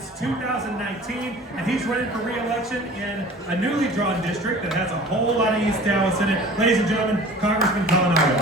since 2019, and he's running for re-election in a newly drawn district that has a whole lot of East Dallas in it. Ladies and gentlemen, Congressman Collin Allred.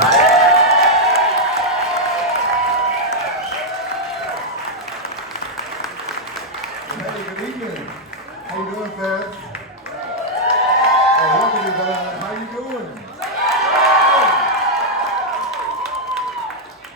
Hey, good evening. How you doing, Fats? Welcome to that. How you doing?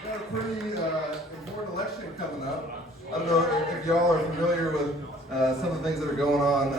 We got a pretty important election coming up. I don't know if y'all are familiar with some of the things that are going on.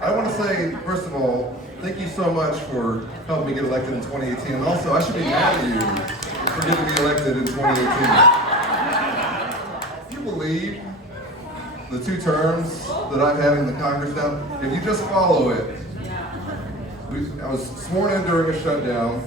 I want to say, first of all, thank you so much for helping me get elected in 2018. And also, I should be mad at you for getting me elected in 2018. Do you believe the 2 terms that I've had in the Congress now? If you just follow it, I was sworn in during a shutdown.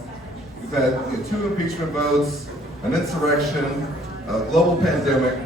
We've had 2 impeachment votes, an insurrection, a global pandemic.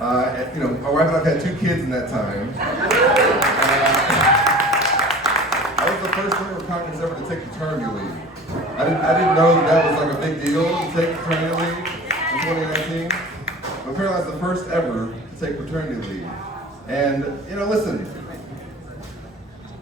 My wife and I've had 2 kids in that time. I was the first member of Congress ever to take paternity leave. I didn't know that was like a big deal to take paternity leave in 2019. But apparently I was the first ever to take paternity leave. And, listen,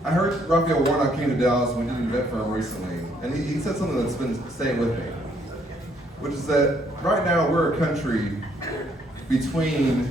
I heard Raphael Warnock came to Dallas when he did an event for him recently, and he said something that's been staying with me, which is that right now we're a country between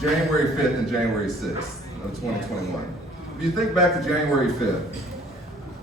January 5th and January 6th of 2021. If you think back to January 5th,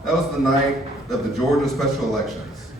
that was the night of the Georgia special elections,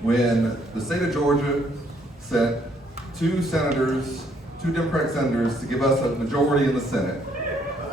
when the state of Georgia sent 2 Democratic senators to give us a majority in the Senate.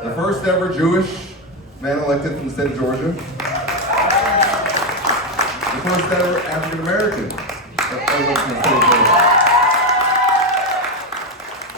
The first ever Jewish man elected from the state of Georgia. The first ever African American elected from the state of Georgia.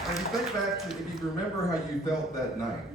And if you think back to, if you remember how you felt that night,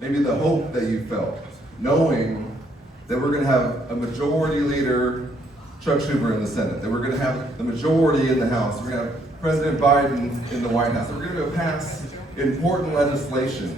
maybe the hope that you felt, knowing that we're going to have a majority leader, Chuck Schumer, in the Senate, that we're going to have the majority in the House, we're going to have President Biden in the White House, that we're going to pass important legislation,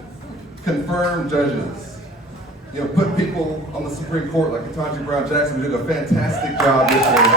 confirm judges, put people on the Supreme Court like Ketanji Brown Jackson, who did a fantastic job this year.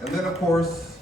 And then, of course,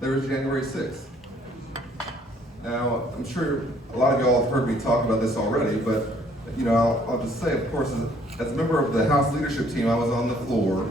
there was January 6th. Now, I'm sure a lot of y'all have heard me talk about this already, but I'll just say, of course, as a member of the House leadership team, I was on the floor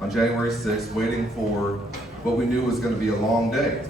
on January 6th waiting for what we knew was going to be a long day.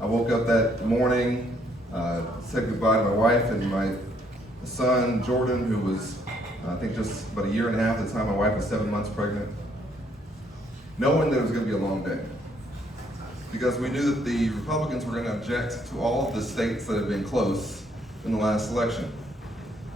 I woke up that morning, said goodbye to my wife and my son, Jordan, who was, I think, just about a year and a half at the time. My wife was 7 months pregnant, knowing that it was going to be a long day. Because we knew that the Republicans were going to object to all of the states that had been close in the last election.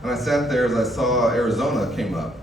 And I sat there as I saw Arizona came up.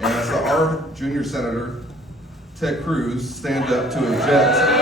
And I saw our junior senator, Ted Cruz, stand up to object to the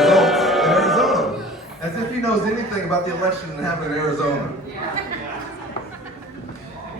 results in Arizona, as if he knows anything about the election that happened in Arizona.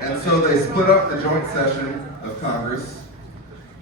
And so they split up the joint session of Congress.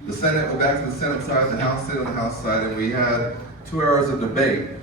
The Senate went back to the Senate side, the House stayed on the House side, and we had 2 hours of debate,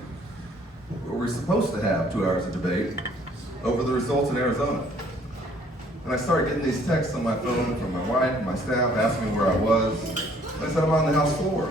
or we're supposed to have 2 hours of debate, over the results in Arizona. And I started getting these texts on my phone from my wife and my staff asking me where I was. And I said, I'm on the House floor.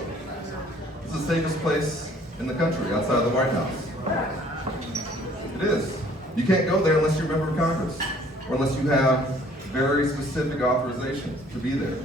It's the safest place in the country outside of the White House. It is. You can't go there unless you're a member of Congress, or unless you have very specific authorization to be there.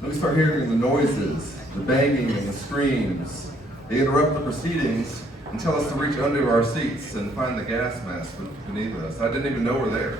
Then we start hearing the noises, the banging and the screams. They interrupt the proceedings and tell us to reach under our seats and find the gas mask beneath us. I didn't even know we're there.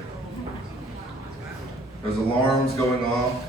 There's alarms going off.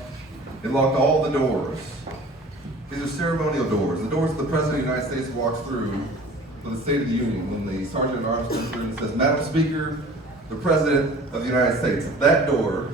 They locked all the doors. These are ceremonial doors. The doors that the President of the United States walks through for the State of the Union when the Sergeant at Arms comes through and says, Madam Speaker, the President of the United States. That door,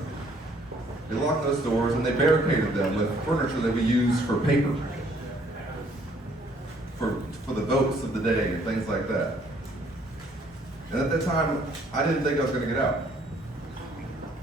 they locked those doors and they barricaded them with furniture that we use for paper, for the votes of the day and things like that. And at that time, I didn't think I was going to get out.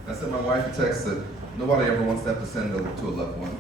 I sent my wife a text that nobody ever wants to have to send to a loved one,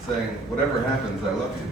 saying, whatever happens, I love you.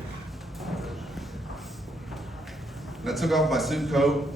And I took off my suit coat,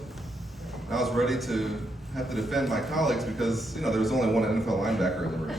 and I was ready to have to defend my colleagues because, there was only one NFL linebacker in the room.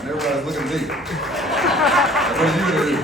And everybody's looking at me. Like, what are you gonna do?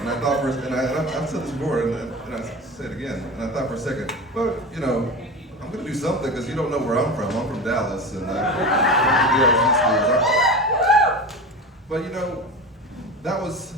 And I thought I've said this before, and I say it again, and I thought for a second, well, you know, I'm gonna do something because you don't know where I'm from. I'm from Dallas, and but you know, that was,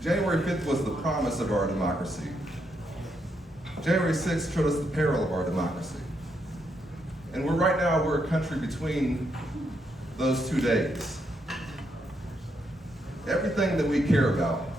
January 5th was the promise of our democracy. January 6th showed us the peril of our democracy. And right now, we're a country between those 2 days. Everything that we care about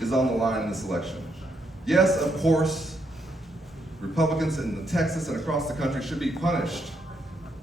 is on the line in this election. Yes, of course, Republicans in Texas and across the country should be punished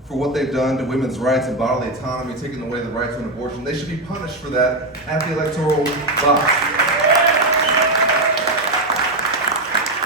for what they've done to women's rights and bodily autonomy, taking away the right to an abortion. They should be punished for that at the electoral box.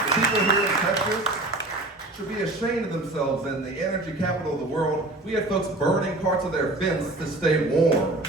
The people here in Texas should be ashamed of themselves. In the energy capital of the world, we had folks burning parts of their fence to stay warm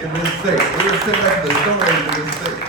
in this state. We were sent back to the Stone Age in this state.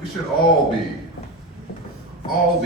We should all be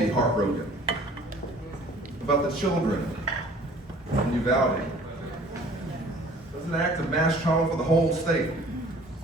heartbroken about the children in Uvalde. It was an act of mass trauma for the whole state.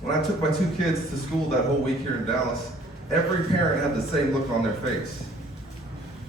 When I took my 2 kids to school that whole week here in Dallas, every parent had the same look on their face,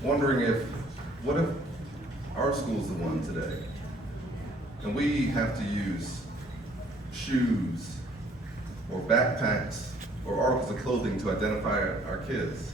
wondering what if our school's the one today? And we have to use shoes or backpacks or articles of clothing to identify our kids.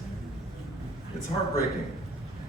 It's heartbreaking.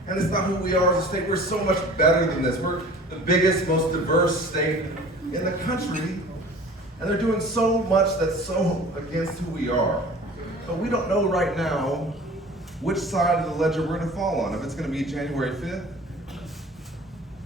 And it's not who we are as a state. We're so much better than this. We're the biggest, most diverse state in the country, and they're doing so much that's so against who we are. But we don't know right now which side of the ledger we're gonna fall on. If it's gonna be January 5th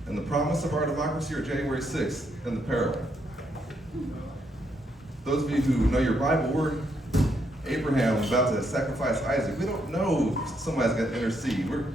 and the promise of our democracy, or January 6th and the peril. Those of you who know your Bible, we're Abraham about to sacrifice Isaac. We don't know if somebody's gonna intercede. We're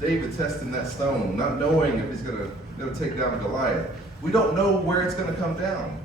David testing that stone, not knowing if he's gonna take down Goliath. We don't know where it's gonna come down.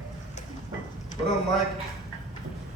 But unlike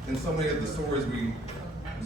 in so many of the stories we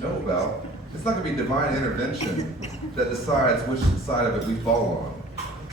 know about, it's not gonna be divine intervention that decides which side of it we fall on.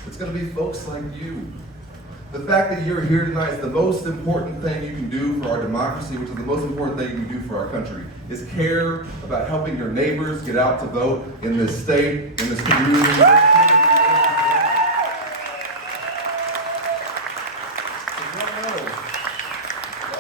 It's gonna be folks like you. The fact that you're here tonight is the most important thing you can do for our democracy, which is the most important thing you can do for our country, is care about helping your neighbors get out to vote in this state, in this community. The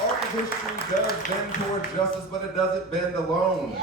arc of history does bend toward justice, but it doesn't bend alone.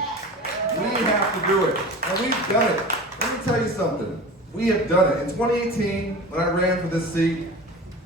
We have to do it, and we've done it. Let me tell you something. We have done it. In 2018, when I ran for this seat,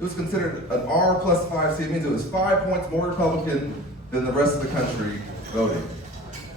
it was considered an R+5 seat. It means it was 5 points more Republican than the rest of the country voting.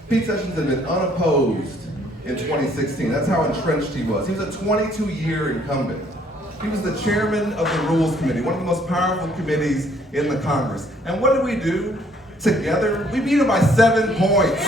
Pete Sessions had been unopposed in 2016. That's how entrenched he was. He was a 22-year incumbent. He was the chairman of the Rules Committee, one of the most powerful committees in the Congress. And what did we do together? We beat him by 7 points.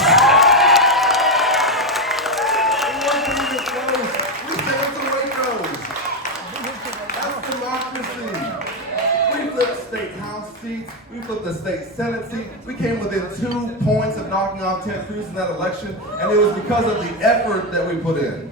State House seats, we flipped the state Senate seat. We came within 2 points of knocking off Ted Cruz in that election, and it was because of the effort that we put in.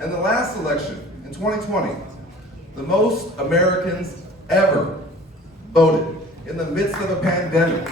And the last election, in 2020, the most Americans ever voted in the midst of a pandemic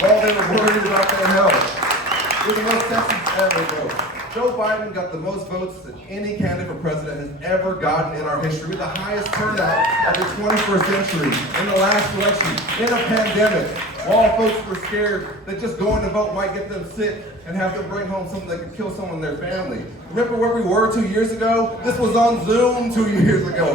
while they were worried about their health. We're the most Texans ever vote. Joe Biden got the most votes that any candidate for president has ever gotten in our history. We're the highest turnout of the 21st century in the last election, in a pandemic, while folks were scared that just going to vote might get them sick and have them bring home something that could kill someone in their family. Remember where we were 2 years ago? This was on Zoom 2 years ago.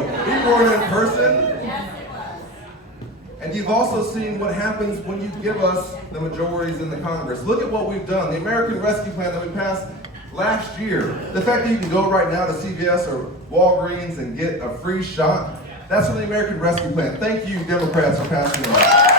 We weren't in person. And you've also seen what happens when you give us the majorities in the Congress. Look at what we've done. The American Rescue Plan that we passed last year. The fact that you can go right now to CVS or Walgreens and get a free shot, that's from the American Rescue Plan. Thank you, Democrats, for passing that.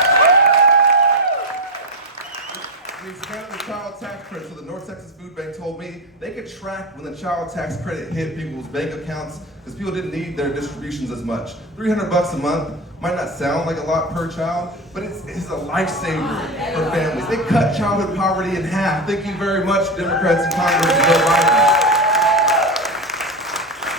We expanded the child tax credit. So the North Texas Food Bank told me they could track when the child tax credit hit people's bank accounts because people didn't need their distributions as much. $300 a month might not sound like a lot per child, but it's a lifesaver for families. They cut childhood poverty in half. Thank you very much, Democrats in Congress and Joe Biden.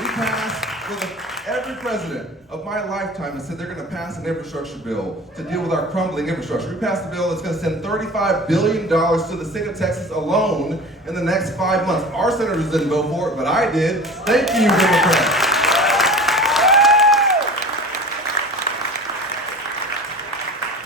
We passed, with every president of my lifetime has said they're going to pass an infrastructure bill to deal with our crumbling infrastructure. We passed a bill that's going to send $35 billion to the state of Texas alone in the next 5 months. Our senators didn't vote for it, but I did. Thank you, Democrats.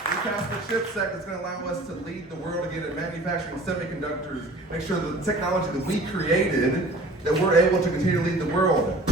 We passed the CHIPS Act that's going to allow us to lead the world again in manufacturing semiconductors, make sure that the technology that we created, that we're able to continue to lead the world.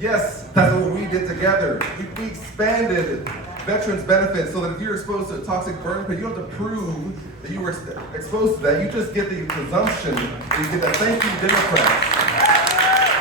Yes, that's what we did together. We expanded veterans benefits so that if you're exposed to a toxic burn pit, you don't have to prove that you were exposed to that. You just get the presumption that you get that. Thank you, Democrats.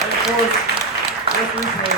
And of course, just recently,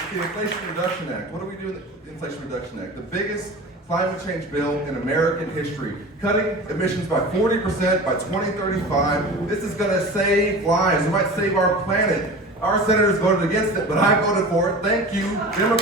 with the Inflation Reduction Act. What do we do with the Inflation Reduction Act? The biggest climate change bill in American history. Cutting emissions by 40% by 2035. This is going to save lives. It might save our planet. Our senators voted against it, but I voted for it. Thank you, Democrats.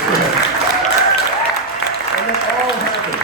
And that all happened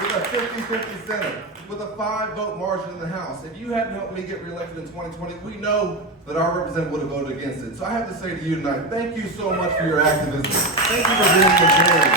with a 50-50 Senate, with a 5-vote margin in the House. If you hadn't helped me get reelected in 2020, we know that our representative would have voted against it. So I have to say to you tonight, thank you so much for your activism. Thank you for being majority.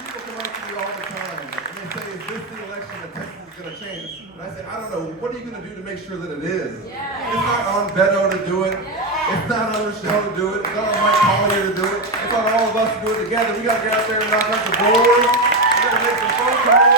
People come up to me all the time and they say, is this the election that Texas is going to change? And I say, I don't know. What are you going to do to make sure that it is? It's not on Beto to do it. It's not on Rochelle to do it. It's not on Mike Collier to do it. It's on all of us to do it together. We got to get out there and knock on the doors. We got to make some phone calls.